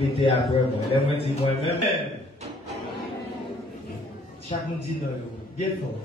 Était après moi. Là, moi, dis moi-même. Chaque monde dit non, bien fort.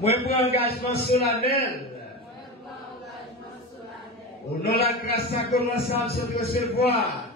Moi, pour engagement solennel. Au nom de la grâce, ça commence à me recevoir.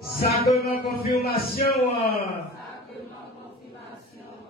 Sacrement confirmation.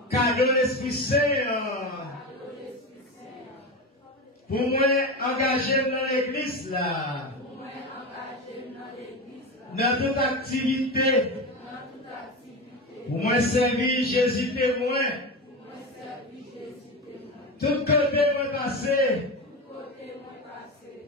Cadeau l'Esprit Saint. Pour moi, engager dans l'église là. Dans toute activité. Pour moi, servir Jésus témoin. Tout côté moi passé.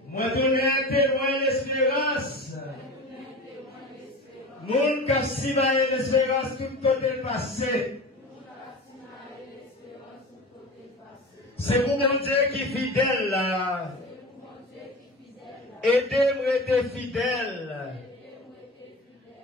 Moi donner un témoin l'espérance. Moun qui simaye l'espérance tout côté passé. C'est pour mon Dieu qui est fidèle là. Aidez-moi à être fidèle.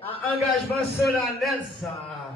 À engagement solennel ça.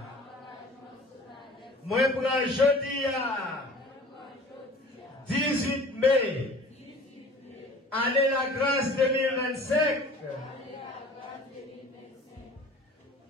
Moi prends jeudi à 18 mai. Année la grâce 2025.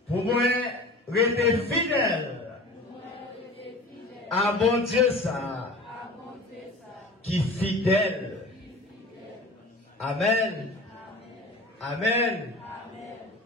Pour moi rester fidèle. À mon Dieu ça. Qui fidèle. Amen. Amen.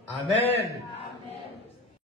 Amen.